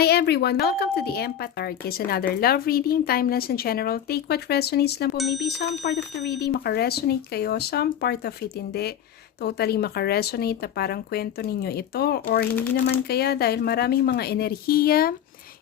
Hi everyone! Welcome to the Empath Arc. It's another love reading, timeless and general. Take what resonates lang po. Maybe some part of the reading makaresonate kayo, some part of it hindi. Totally makaresonate na parang kwento ninyo ito or hindi naman kaya dahil maraming mga enerhiya,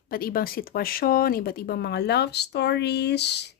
iba't ibang sitwasyon, iba't ibang mga love stories.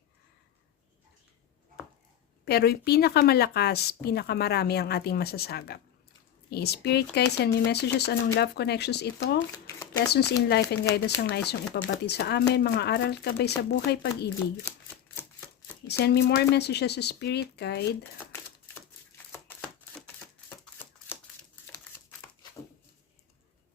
Pero yung pinakamalakas, pinakamarami ang ating masasagap. Spirit guys, send me messages. Anong love connections ito? Lessons in life and guidance ang nais yung ipabati sa amin. Mga aral kabay sa buhay, pag-ibig. Send me more messages sa Spirit Guide.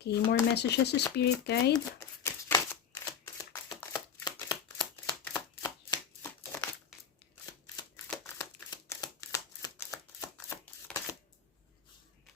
Okay, more messages sa Spirit Guide.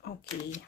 Okay.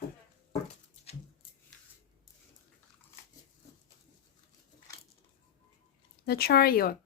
The Chariot.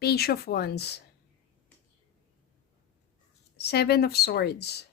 Page of Wands. Seven of Swords.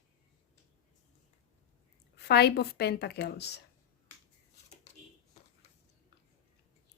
Five of Pentacles.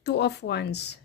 Two of Wands.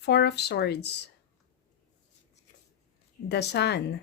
Four of Swords. The Sun.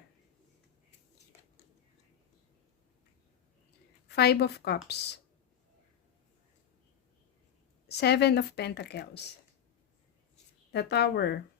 Five of Cups. Seven of Pentacles. The Tower.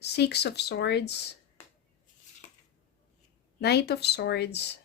Six of Swords. Knight of Swords.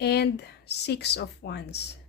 And Six of Wands.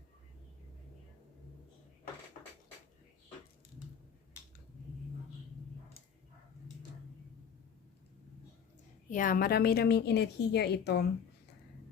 Yeah, marami-raming enerhiya ito.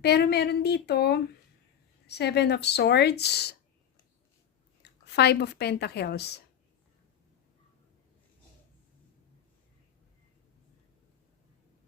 Pero meron dito, Seven of Swords, Five of Pentacles.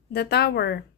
The Tower,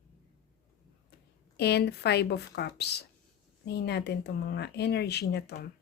and Five of Cups. Ngayon natin itong mga energy na to.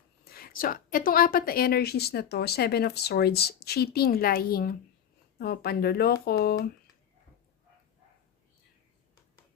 So, itong apat na energies na to, Seven of Swords, cheating, lying, no, panloloko,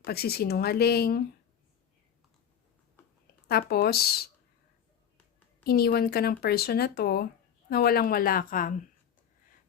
pagsisinungaling, tapos, iniwan ka ng person na to, na walang-wala ka.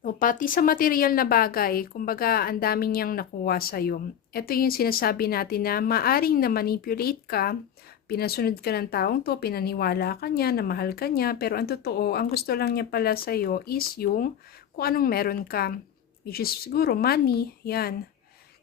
O, pati sa material na bagay, kumbaga, ang dami niyang nakuha sa'yo. Ito yung sinasabi natin na maaring na-manipulate ka, pinasunod ka ng taong to, pinaniwala ka niya, na mahal ka niya, pero ang totoo, ang gusto lang niya pala sa'yo is yung kung anong meron ka. Which is siguro money, yan.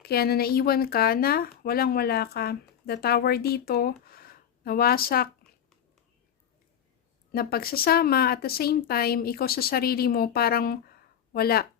Kaya na naiwan ka na walang-wala ka. The Tower dito, nawasak na pagsasama at the same time, ikaw sa sarili mo parang wala.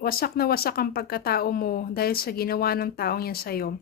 Wasak na wasak ang pagkatao mo dahil sa ginawa ng taong yan sa'yo.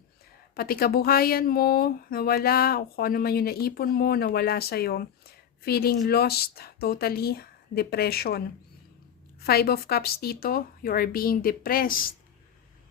Pati kabuhayan mo, nawala, o kung ano man yung naipon mo, nawala sa'yo. Feeling lost, totally, depression. Five of Cups dito, you are being depressed.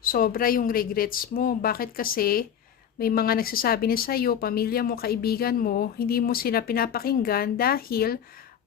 Sobra yung regrets mo. Bakit kasi may mga nagsasabi na sa'yo, pamilya mo, kaibigan mo, hindi mo sila pinapakinggan dahil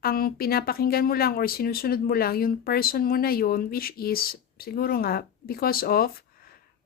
ang pinapakinggan mo lang or sinusunod mo lang yung person mo na yun, which is siguro nga because of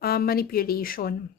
manipulation.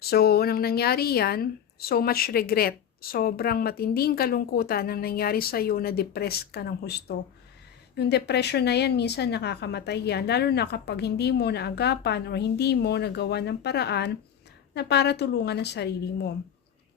So, nang nangyari yan, so much regret. Sobrang matinding kalungkutan nang nangyari sa'yo na depressed ka ng husto. Yung depression na yan, minsan nakakamatay yan, lalo na kapag hindi mo naagapan o hindi mo nagawa ng paraan na para tulungan ang sarili mo.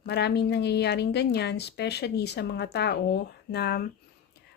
Maraming nangyayaring ganyan, especially sa mga tao na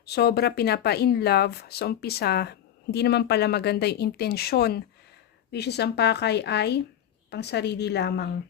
sobra pinapa-in love sa umpisa, hindi naman pala maganda yung intensyon, which is ang pakay ay pang sarili lamang.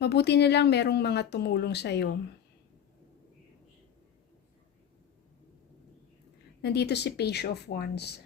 Mabuti na lang merong mga tumulong sa'yo. Nandito si Page of Wands.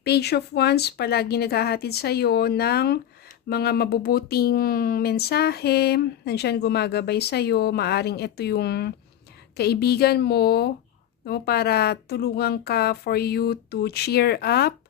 Page of Wands palagi naghahatid sa'yo ng mga mabubuting mensahe. Nandiyan gumagabay sa'yo. Maaring ito yung kaibigan mo, no, para tulungan ka for you to cheer up,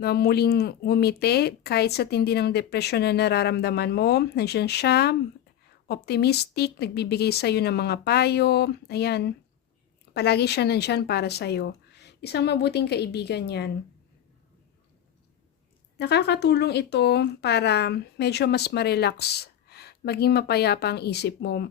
na muling ngumiti kahit sa tindi ng depression na nararamdaman mo. Nandiyan siya, optimistic, nagbibigay sa'yo ng mga payo. Ayan. Palagi siya nandyan para sa'yo. Isang mabuting kaibigan yan. Nakakatulong ito para medyo mas ma-relax, maging mapayapa ang isip mo.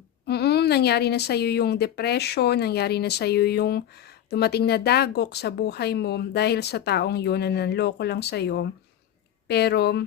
Nangyari na sa'yo yung depression, nangyari na sa'yo yung dumating na dagok sa buhay mo dahil sa taong yun na nanloko lang sa'yo. Pero,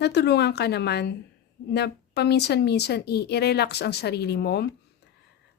natulungan ka naman na paminsan-minsan i-relax ang sarili mo,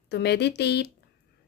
to meditate,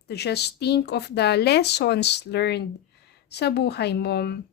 to just think of the lessons learned sa buhay mo.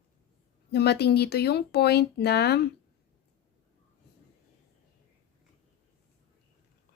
Dumating dito yung point na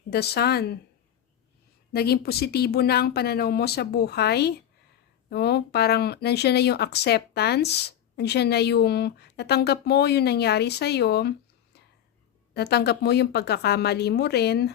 the sun, naging positibo na ang pananaw mo sa buhay, no? Parang nandiyan na yung acceptance, nandiyan na yung natanggap mo yung nangyari sa'yo, natanggap mo yung pagkakamali mo rin,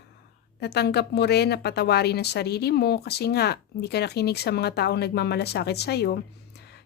natanggap mo rin na patawarin ang sarili mo kasi nga hindi ka nakinig sa mga taong nagmamalasakit sa'yo,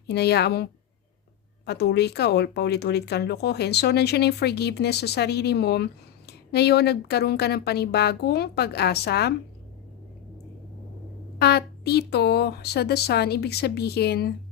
hinayaan mong patuloy ka o paulit-ulit kang lokohin. So, nandiyan na yung forgiveness sa sarili mo. Ngayon, nagkaroon ka ng panibagong pag-asa. At dito, sa The Sun, ibig sabihin,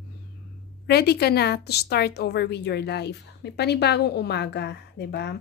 ready ka na to start over with your life. May panibagong umaga, 'di ba?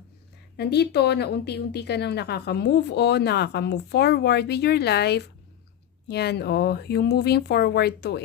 Nandito, na unti-unti ka nang nakaka-move on, nakaka-move forward with your life. Yan, yung moving forward to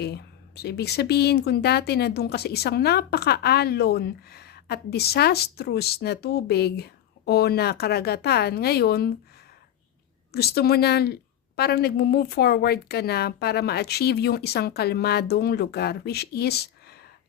So, ibig sabihin, kung dati na doon ka sa isang napaka-alon at disastrous na tubig o na karagatan, ngayon, gusto mo na, parang nag-move forward ka na para ma-achieve yung isang kalmadong lugar, which is,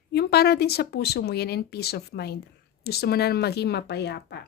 yung para din sa puso mo yan and peace of mind. Gusto mo na maging mapayapa.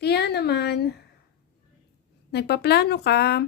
Kaya naman, nagpaplano ka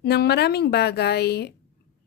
ng maraming bagay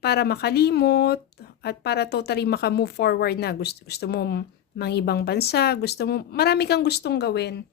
para makalimot at para totally maka-move forward na. Gusto mo mang ibang bansa, marami kang gustong gawin,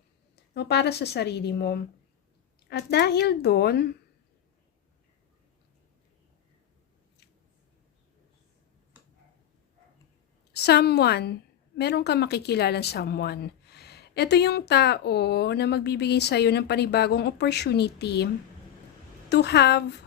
no, para sa sarili mo. At dahil doon, meron kang makikilalang someone. Ito yung tao na magbibigay sa'yo ng panibagong opportunity to have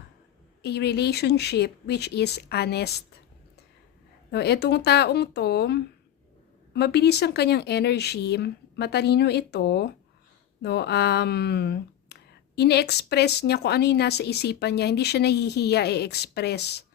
a relationship which is honest. No, itong taong to, mabilis ang kanyang energy, matalino ito, no, ine-express niya kung ano yung nasa isipan niya, hindi siya nahihiya i-express.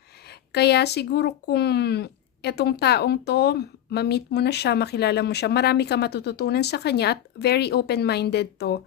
Kaya siguro kung etong taong to, ma-meet mo na siya, makilala mo siya, marami ka matututunan sa kanya at very open-minded to,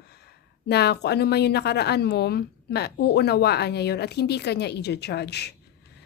na kung ano man yung nakaraan mo, mauunawaan niya yun at hindi ka niya i-judge.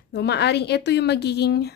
No, maaring ito yung magiging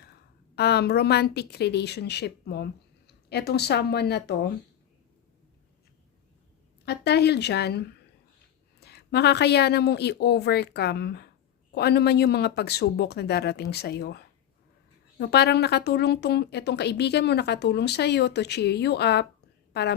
romantic relationship mo. Etong someone na to. At dahil dyan, makakayanan mong i-overcome kung ano man yung mga pagsubok na darating sa'yo. No, parang nakatulong itong kaibigan mo, nakatulong sa'yo to cheer you up, para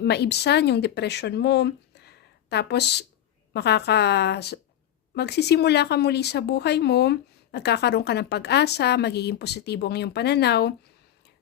maibsan yung depression mo. Tapos, magsisimula ka muli sa buhay mo, magkakaroon ka ng pag-asa, magiging positibo ang iyong pananaw.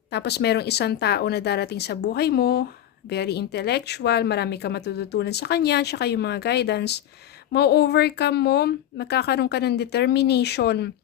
Tapos, merong isang tao na darating sa buhay mo, very intellectual, marami ka matututunan sa kanya, tsaka yung mga guidance. Ma-overcome mo, magkakaroon ka ng determination,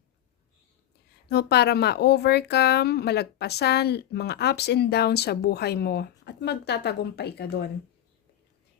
no, para ma-overcome, malagpasan, mga ups and downs sa buhay mo at magtatagumpay ka doon.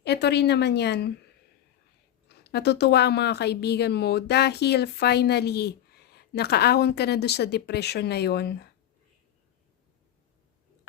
Ito rin naman yan. Natutuwa ang mga kaibigan mo dahil finally, nakaahon ka na doon sa depression na yon.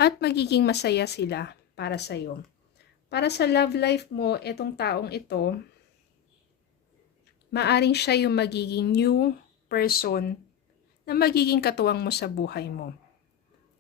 At magiging masaya sila para sa'yo. Para sa love life mo, itong taong ito, maaring siya yung magiging new person na magiging katuwang mo sa buhay mo.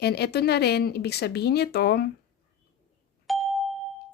And ito na rin, ibig sabihin nito,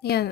yan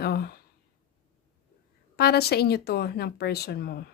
para sa inyo to ng person mo.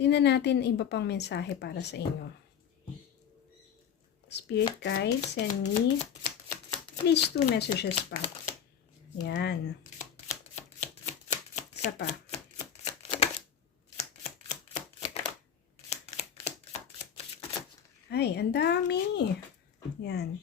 Tingnan natin iba pang mensahe para sa inyo. Spirit guide, send me at least 2 messages pa. Yan. Isa pa. Ay, ang dami. Yan.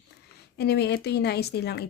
Anyway, ito yung nais nilang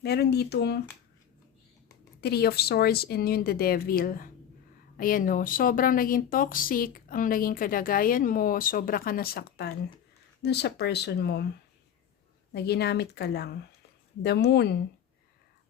meron ditong 3 of Swords and yung the Devil. Ayan o, sobrang naging toxic ang naging kalagayan mo, sobra ka nasaktan dun sa person mo na ginamit ka lang. The Moon,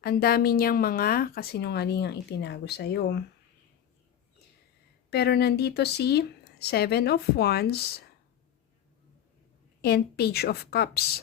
ang dami niyang mga kasinungalingang itinago sa'yo. Pero nandito si Seven of Wands and Page of Cups.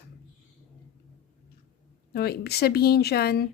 No, ibig sabihin dyan,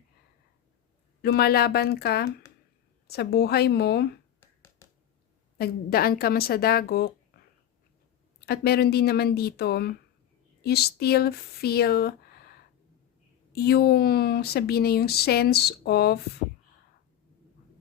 lumalaban ka sa buhay mo, nagdaan ka man sa dagok, at meron din naman dito, you still feel yung sabihin na yung sense of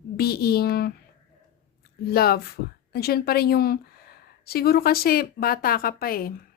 being love. Nandiyan pa rin yung, siguro kasi bata ka pa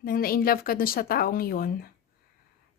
nang na-inlove ka dun sa taong yun.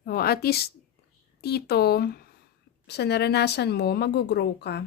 So, at least dito, sa naranasan mo, mag-grow ka.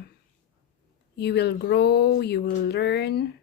You will grow, you will learn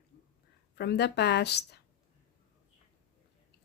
from the past.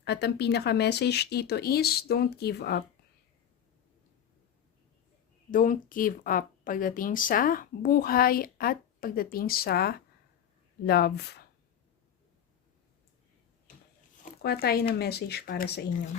At ang pinaka-message dito is, don't give up. Don't give up pagdating sa buhay at pagdating sa love. Kuha tayo ng message para sa inyo.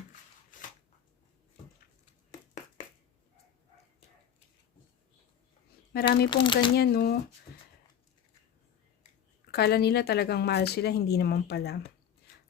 Marami pong ganyan, no? Kala nila talagang mahal sila, hindi naman pala.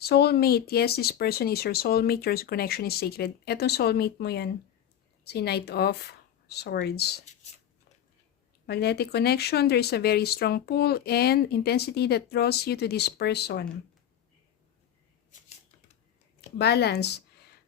Soulmate, yes, this person is your soulmate, your connection is sacred. Etong soulmate mo yan, si Knight of Swords. Magnetic connection, there is a very strong pull and intensity that draws you to this person. Balance.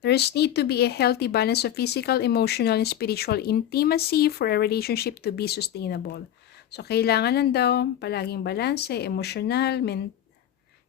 There is need to be a healthy balance of physical, emotional, and spiritual intimacy for a relationship to be sustainable. So, kailangan lang daw palaging balanse, emotional,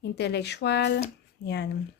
intellectual, yan.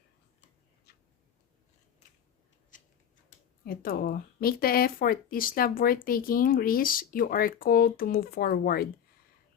Ito, make the effort. This love worth taking risk. You are called to move forward.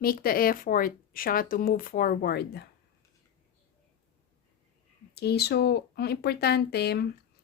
Make the effort siya to move forward. Okay, so, ang importante,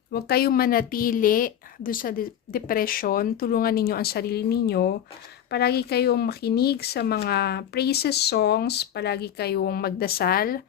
huwag kayong manatili doon sa depression. Tulungan ninyo ang sarili ninyo. Palagi kayong makinig sa mga praises songs. Palagi kayong magdasal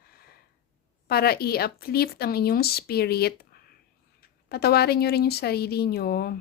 para i-uplift ang inyong spirit. Patawarin nyo rin yung sarili nyo.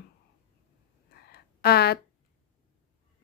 At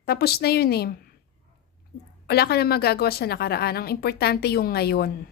tapos na yun Wala ka na magagawa sa nakaraan. Ang importante yung ngayon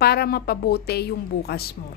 para mapabuti yung bukas mo.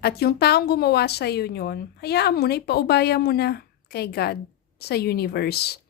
At yung taong gumawa sa iyo yun, hayaan mo na, ipaubaya mo na kay God sa universe.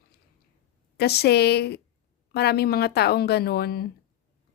Kasi maraming mga taong ganun,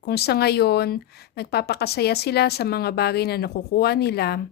kung sa ngayon, nagpapakasaya sila sa mga bagay na nakukuha nila,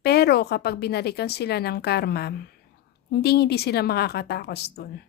pero kapag binalikan sila ng karma, hindi sila makakatakos dun.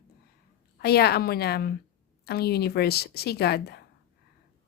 Hayaan mo na ang universe, si God,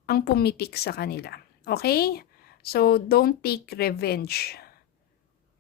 ang pumitik sa kanila. Okay? So, don't take revenge.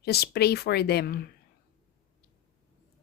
Just pray for them.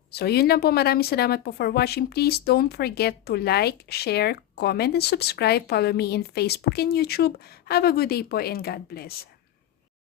So, yun lang po. Maraming salamat po for watching. Please don't forget to like, share, comment, and subscribe. Follow me in Facebook and YouTube. Have a good day po and God bless.